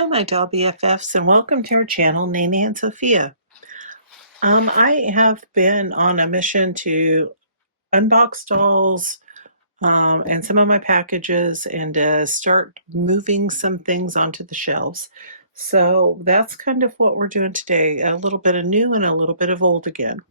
Hi, my doll BFFs, and welcome to our channel, Nene and Sophia. I have been on a mission to unbox dolls and some of my packages and start moving some things onto the shelves. So that's kind of what we're doing today, a little bit of new and a little bit of old again.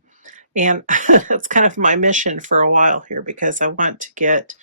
And that's kind of my mission for a while here because I want to get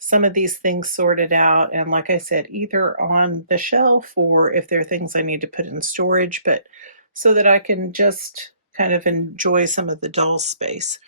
some of these things sorted out. And like I said, either on the shelf or if there are things I need to put in storage, but so that I can just kind of enjoy some of the doll space.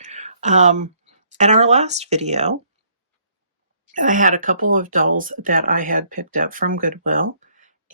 Um, in our last video, I had a couple of dolls that I had picked up from Goodwill,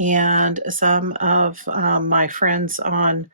and some of my friends on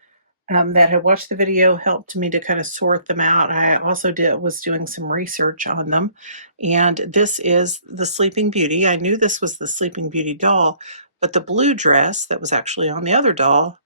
that had watched the video helped me to kind of sort them out. I also was doing some research on them, and this is the Sleeping Beauty. I knew this was the Sleeping Beauty doll, but the blue dress that was actually on the other doll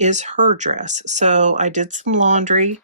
is her dress. So I did some laundry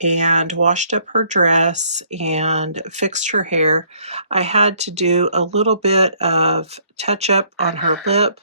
and washed up her dress and fixed her hair. I had to do a little bit of touch up on her lip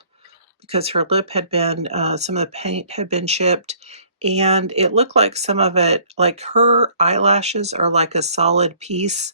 because her lip had been, some of the paint had been chipped, and it looked like some of it, like her eyelashes are like a solid piece,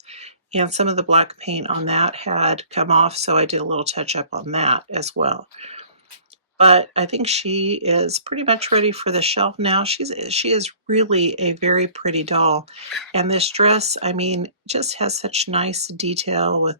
and some of the black paint on that had come off, so I did a little touch up on that as well. But I think she is pretty much ready for the shelf now. She is really a very pretty doll, and this dress, I mean, just has such nice detail with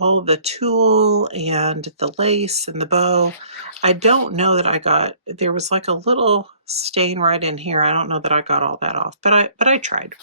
all the tulle and the lace and the bow. I don't know that there was like a little stain right in here. I don't know that I got all that off, but I tried.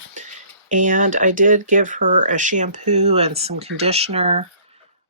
And I did give her a shampoo and some conditioner,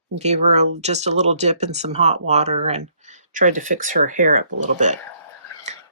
and gave her just a little dip in some hot water and tried to fix her hair up a little bit.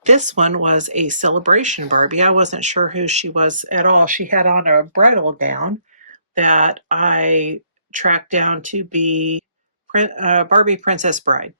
This one was a celebration Barbie. I wasn't sure who she was at all. She had on a bridal gown that I tracked down to be Barbie Princess Bride.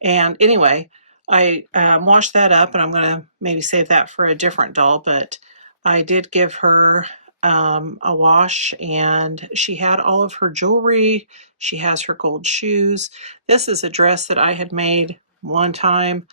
And anyway, I washed that up, and I'm going to maybe save that for a different doll, but I did give her a wash, and she had all of her jewelry. She has her gold shoes. This is a dress that I had made one time,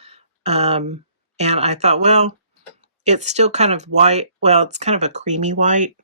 and I thought, well, it's still kind of white. Well, it's kind of a creamy white,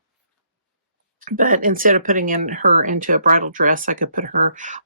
but instead of putting her into a bridal dress, I could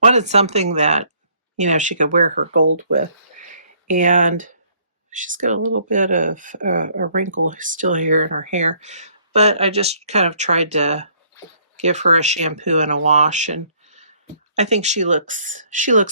wanted something that, she could wear her gold with. And she's got a little bit of a wrinkle still here in her hair, but I just kind of tried to give her a shampoo and a wash, and I think she looks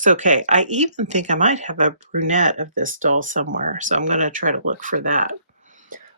okay. I even think I might have a brunette of this doll somewhere, so I'm going to try to look for that.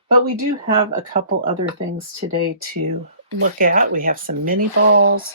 But we do have a couple other things today to look at. We have some mini balls,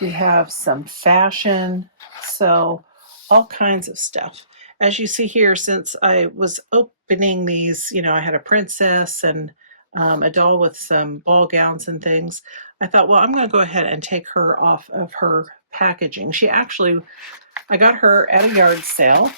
we have some fashion, so all kinds of stuff. As you see here, since I was opening these, I had a princess and a doll with some ball gowns and things. I thought, well, I'm going to go ahead and take her off of her packaging. I got her at a yard sale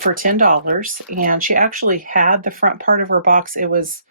for $10, and she actually had the front part of her box. It was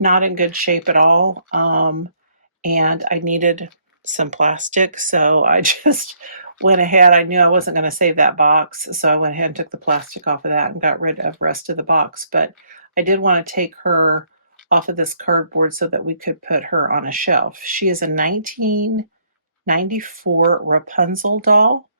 not in good shape at all, and I needed some plastic, so I just went ahead. I knew I wasn't going to save that box, so I went ahead and took the plastic off of that and got rid of the rest of the box. But I did want to take her off of this cardboard so that we could put her on a shelf. She is a 1994 Rapunzel doll,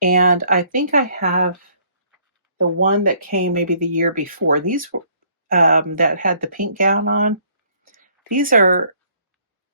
and I think I have the one that came maybe the year before. These were that had the pink gown on. These are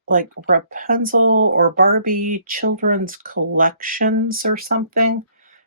like Rapunzel or Barbie children's collections or something.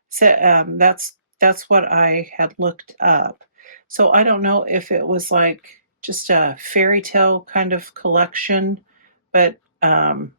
So that's what I had looked up. So I don't know if it was like just a fairy tale kind of collection, but I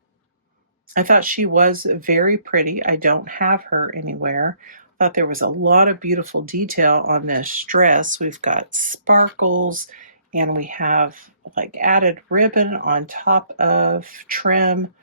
thought she was very pretty. I don't have her anywhere. I thought there was a lot of beautiful detail on this dress. We've got sparkles, and we have like added ribbon on top of trim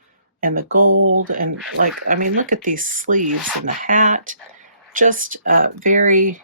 and the gold, and look at these sleeves and the hat. Just a very,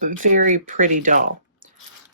very pretty doll.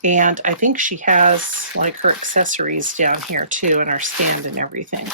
And I think she has like her accessories down here too, and her stand and everything.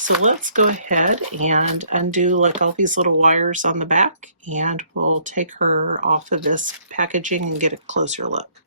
So let's go ahead and undo like all these little wires on the back, and we'll take her off of this packaging and get a closer look.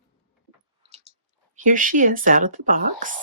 Here she is out of the box.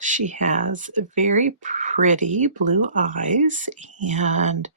She has very pretty blue eyes and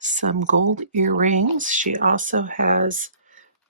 some gold earrings. She also has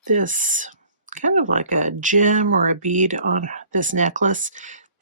this kind of like a gem or a bead on this necklace.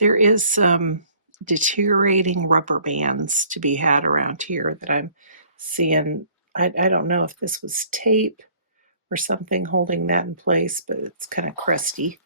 There is some deteriorating rubber bands to be had around here that I'm seeing. I don't know if this was tape or something holding that in place, but it's kind of crusty.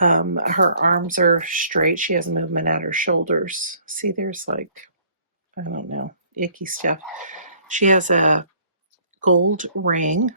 Her arms are straight. She has movement at her shoulders. See, there's like, I don't know, icky stuff. She has a gold ring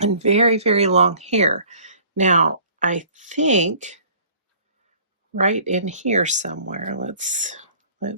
and very, very long hair. Now, I think right in here somewhere, let's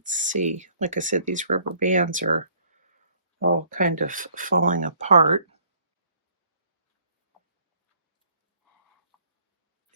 see. Like I said, these rubber bands are all kind of falling apart.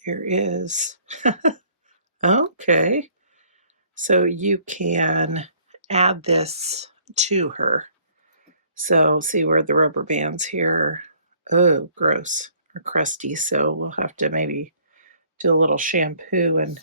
There is. Okay. So you can add this to her. So see where the rubber bands here, oh, gross, are crusty. So we'll have to maybe do a little shampoo. And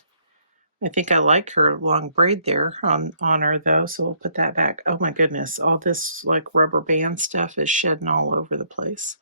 I think I like her long braid there on her though. So we'll put that back. Oh my goodness. All this like rubber band stuff is shedding all over the place.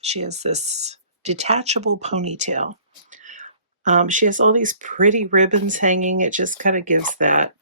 She has this detachable ponytail. She has all these pretty ribbons hanging. It just kind of gives that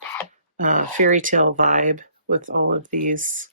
fairy tale vibe with all of these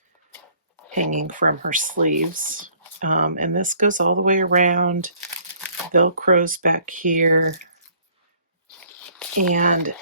hanging from her sleeves. And this goes all the way around. Velcro's back here. And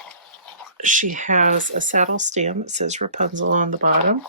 she has a saddle stand that says Rapunzel on the bottom.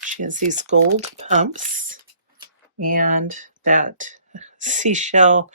She has these gold pumps and that seashell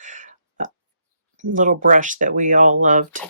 little brush that we all loved.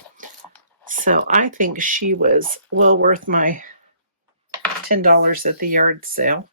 So I think she was well worth my $10 at the yard sale.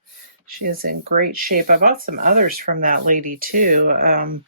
She is in great shape. I bought some others from that lady too.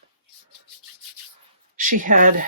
She had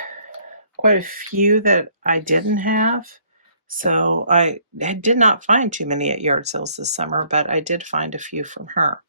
quite a few that I didn't have. So I did not find too many at yard sales this summer, but I did find a few from her.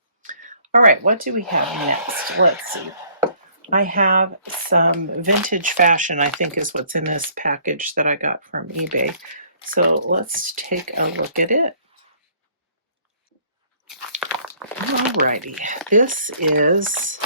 All right, what do we have next? Let's see. I have some vintage fashion, I think is what's in this package that I got from eBay. So let's take a look at it. Alrighty, this is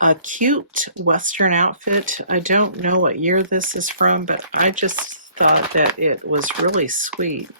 a cute Western outfit. I don't know what year this is from, but I just thought that it was really sweet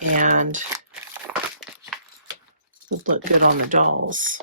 and would look good on the dolls.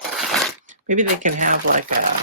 Maybe they can have like a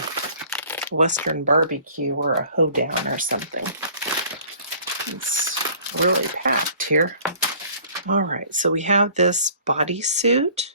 Western barbecue or a hoedown or something. It's really packed here. All right, so we have this bodysuit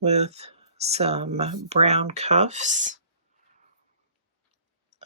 with some brown cuffs.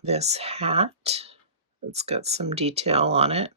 This hat, it's got some detail on it.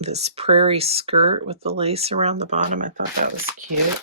This prairie skirt with the lace around the bottom, I thought that was cute.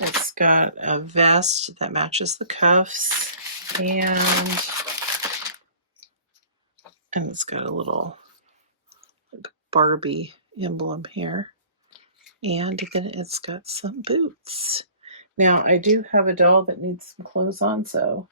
It's got a vest that matches the cuffs, and it's got a little Barbie emblem here. And then it's got some boots. Now, I do have a doll that needs some clothes on, so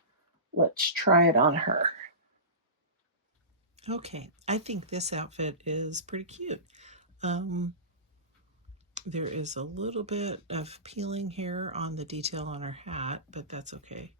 let's try it on her. Okay, I think this outfit is pretty cute. There is a little bit of peeling here on the detail on her hat, but that's okay.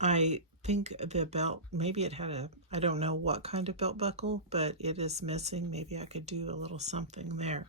I think the belt, maybe it had I don't know what kind of belt buckle, but it is missing. Maybe I could do a little something there.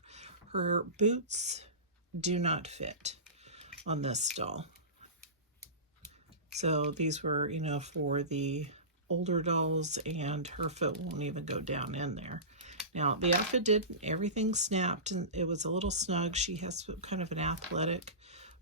Her boots do not fit on this doll. So these were, for the older dolls, and her foot won't even go down in there. Now, the outfit everything snapped, and it was a little snug. She has kind of an athletic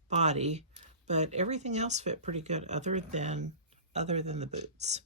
body, but everything else fit pretty good other than the boots.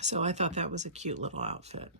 So I thought that was a cute little outfit.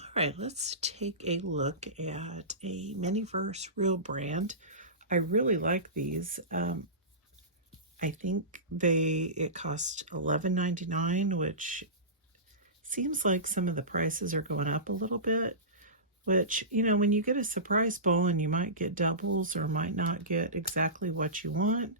All right, let's take a look at a Miniverse real brand. I really like these. I think it cost $11.99, which seems like some of the prices are going up a little bit. Which, you know, when you get a surprise bowl and you might get doubles or might not get exactly what you want,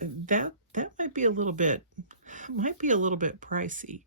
that might be a little bit pricey.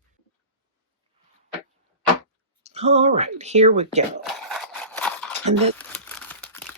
All right, here we go.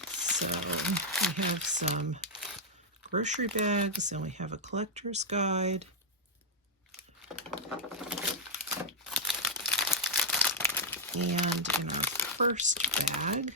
So we have some grocery bags and we have a collector's guide. And in our first bag,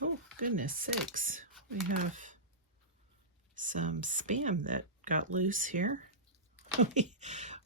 oh goodness sakes, we have some Spam that got loose here.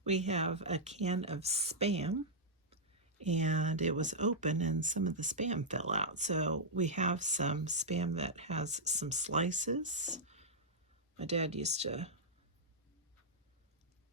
We have a can of Spam, and it was open and some of the Spam fell out. So we have some Spam that has some slices. My dad used to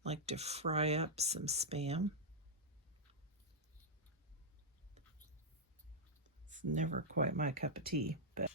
like to fry up some Spam. It's never quite my cup of tea, but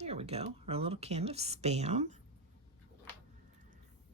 there we go, our little can of Spam.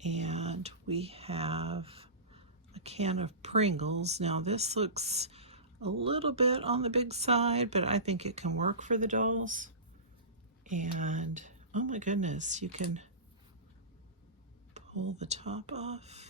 And we have a can of Pringles. Now this looks a little bit on the big side, but I think it can work for the dolls. And oh my goodness, you can pull the top off.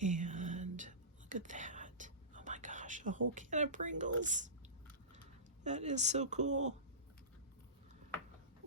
And look at that. Oh my gosh, a whole can of Pringles. That is so cool.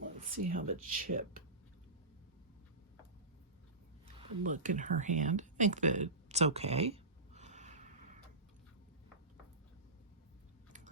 Let's see how the chip would look in her hand. I think that it's okay.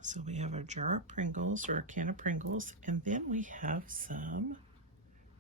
So we have our jar of Pringles, or a can of Pringles, and then we have some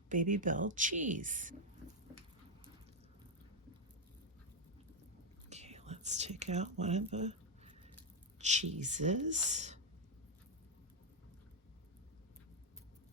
Baby Bell cheese. Okay, let's take out one of the cheeses.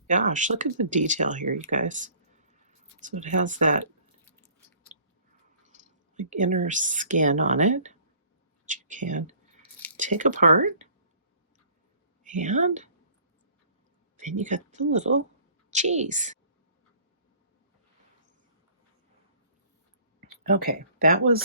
Gosh, look at the detail here, you guys. So it has that like inner skin on it that you can take apart, and then you got the little cheese. Okay, that was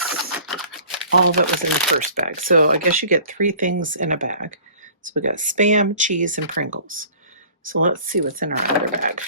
all that was in the first bag. So I guess you get 3 things in a bag. So we got Spam, cheese, and Pringles. So let's see what's in our other bag.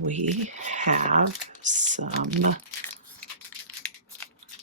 We have some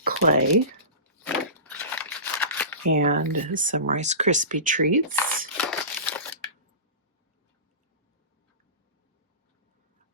clay and some Rice Krispie treats.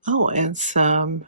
Oh, and some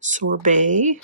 sorbet,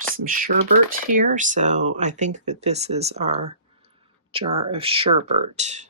some sherbet here. So I think that this is our jar of sherbet.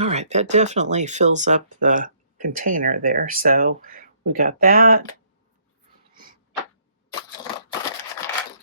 All right, that definitely fills up the container there. So we got that.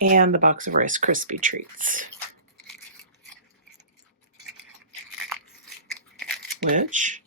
And the box of Rice Krispie treats, which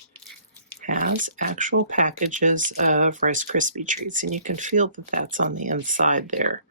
has actual packages of Rice Krispie treats. And you can feel that that's on the inside there.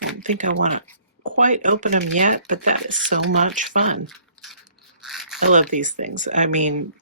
I don't think I want to quite open them yet, but that is so much fun. I love these things. I mean,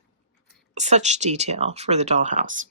such detail for the dollhouse.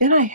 Then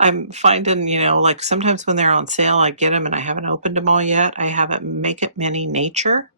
I'm finding, you know, like sometimes when they're on sale, I get them and I haven't opened them all yet. I have a Make It Mini Nature.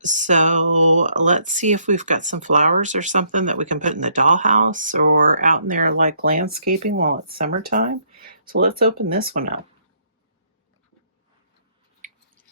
So let's see if we've got some flowers or something that we can put in the dollhouse or out in there like landscaping while it's summertime. So let's open this one up.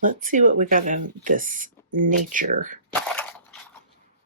Let's see what we got in this nature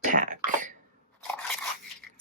pack.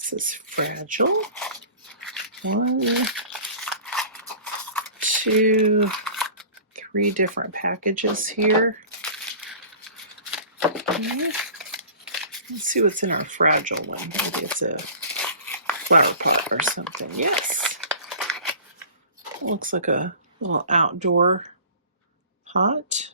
This is fragile. 1, 2, 3 different packages here. Okay. Let's see what's in our fragile one. Maybe it's a flower pot or something. Yes. Looks like a little outdoor pot.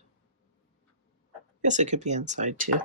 Guess it could be inside too.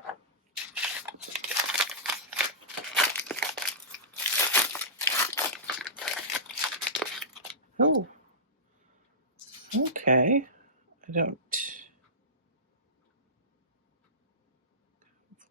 Oh, okay. I don't.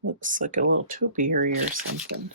Looks like a little topiary or something.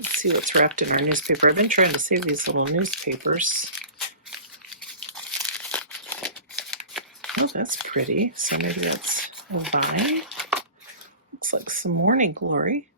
Let's see what's wrapped in our newspaper. I've been trying to save these little newspapers. Oh, that's pretty. So maybe that's a vine. Looks like some morning glory.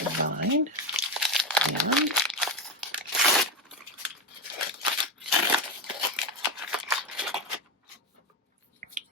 A vine. And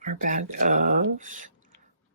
our bag of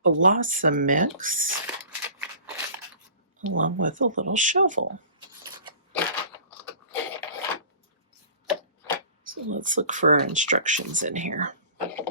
blossom mix, along with a little shovel. So let's look for our instructions in here. Let's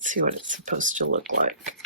see what it's supposed to look like.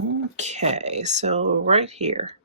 Okay, so right here.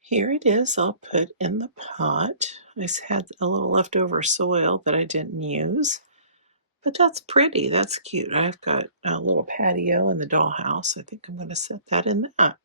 Here it is. I'll put in the pot. I had a little leftover soil that I didn't use, but that's pretty. That's cute. I've got a little patio in the dollhouse. I think I'm going to set that in that.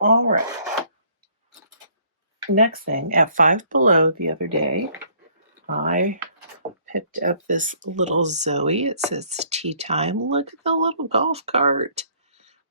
All right. Next thing, at Five Below the other day, I picked up this little Zoey. It says tea time. Look at the little golf cart.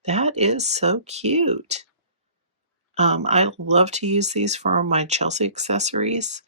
That is so cute. I love to use these for my Chelsea accessories,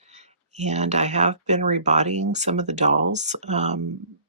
and I have been rebodying some of the dolls,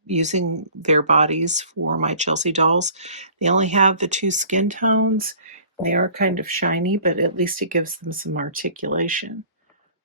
using their bodies for my Chelsea dolls. They only have the 2 skin tones. They are kind of shiny, but at least it gives them some articulation.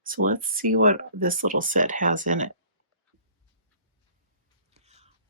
So let's see what this little set has in it.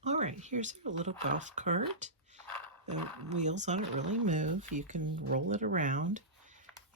All right, here's our little golf cart. The wheels on it really move. You can roll it around.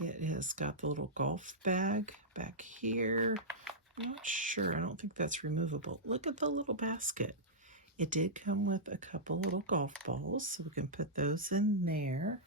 It has got the little golf bag back here. I'm not sure. I don't think that's removable. Look at the little basket. It did come with a couple little golf balls, so we can put those in there.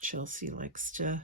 Chelsea likes to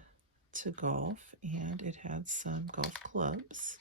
golf, and it had some golf clubs,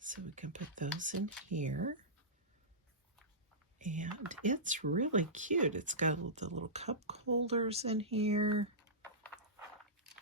so we can put those in here. And it's really cute. It's got the little cup holders in here,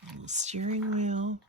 a little steering wheel,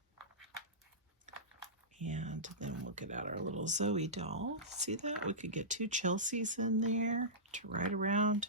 and then we'll get out our little Zoey doll. See that? We could get 2 Chelseas in there to ride around.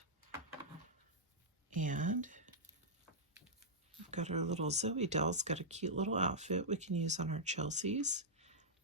And we've got our little Zoey doll. It's got a cute little outfit we can use on our Chelseas.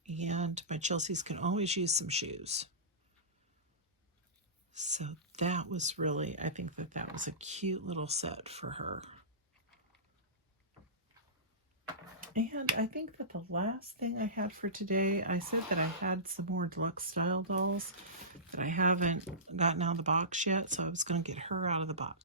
And my Chelseas can always use some shoes. So that was really, I think that was a cute little set for her. And I think that the last thing I had for today, I said that I had some more deluxe style dolls that I haven't gotten out of the box yet, so I was going to get her out of the box.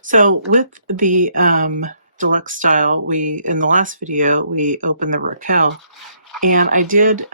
So with the deluxe style, in the last video, we opened the Raquel, and I did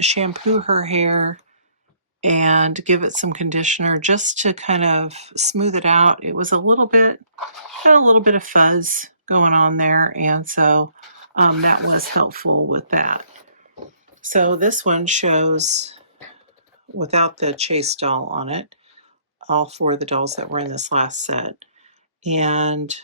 shampoo her hair and give it some conditioner just to kind of smooth it out. It was had a little bit of fuzz going on there, and so that was helpful with that. So this one shows without the chase doll on it, all 4 of the dolls that were in this last set. And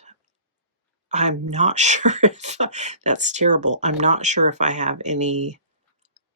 I'm not sure if that's terrible. I'm not sure if I have any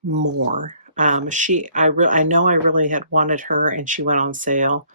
more. I know I really had wanted her, and she went on sale,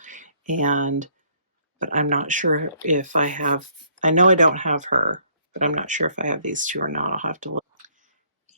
but I'm not sure if I have. I know I don't have her, but I'm not sure if I have these 2 or not. I'll have to look.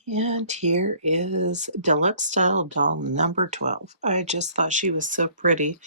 And here is deluxe style doll number 12. I just thought she was so pretty.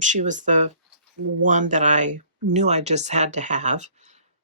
She was the one that I knew I just had to have.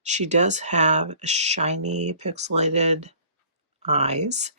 She does have shiny pixelated eyes,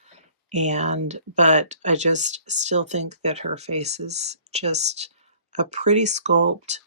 but I just still think that her face is just a pretty sculpt.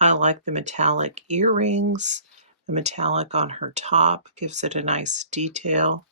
I like the metallic earrings. The metallic on her top gives it a nice detail.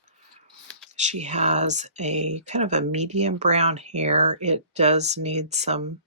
She has a kind of a medium brown hair. It does need some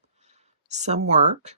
some work.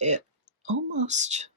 It almost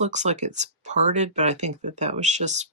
looks like it's parted, but I think that was just,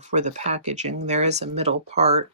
for the packaging. There is a middle part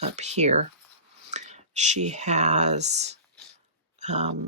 up here. She has a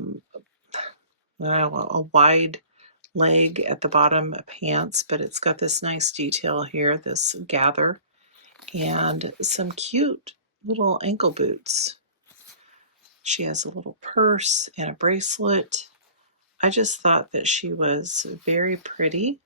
wide leg at the bottom pants, but it's got this nice detail here, this gather, and some cute little ankle boots. She has a little purse and a bracelet. I just thought that she was very pretty.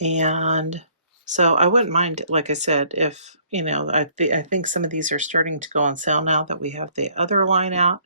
And so I wouldn't mind, like I said, if, I think some of these are starting to go on sale now that we have the other line out.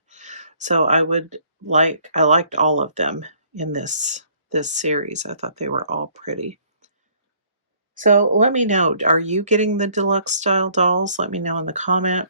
So I liked all of them in this series. I thought they were all pretty. So let me know, are you getting the deluxe style dolls? Let me know in the comment.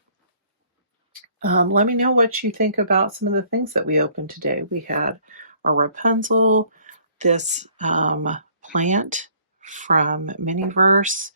Let me know what you think about some of the things that we opened today. We had our Rapunzel, this plant from Miniverse.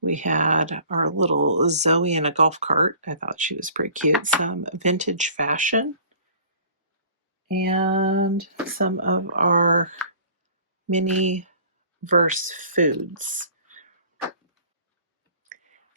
We had our little Zoey in a golf cart. I thought she was pretty cute. Some vintage fashion. And some of our Miniverse foods.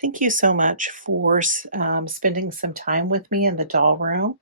Thank you so much for spending some time with me in the doll room.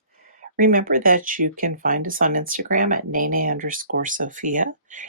Remember that you can find us on Instagram at nene_Sophia.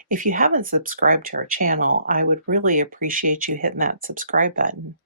If you haven't subscribed to our channel, I would really appreciate you hitting that subscribe button.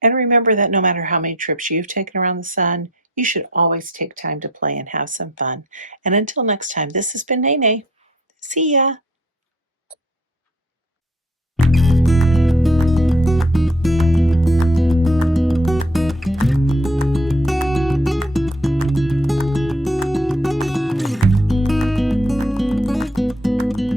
And remember that no matter how many trips you've taken around the sun, you should always take time to play and have some fun. And until next time, this has been Nene. See ya!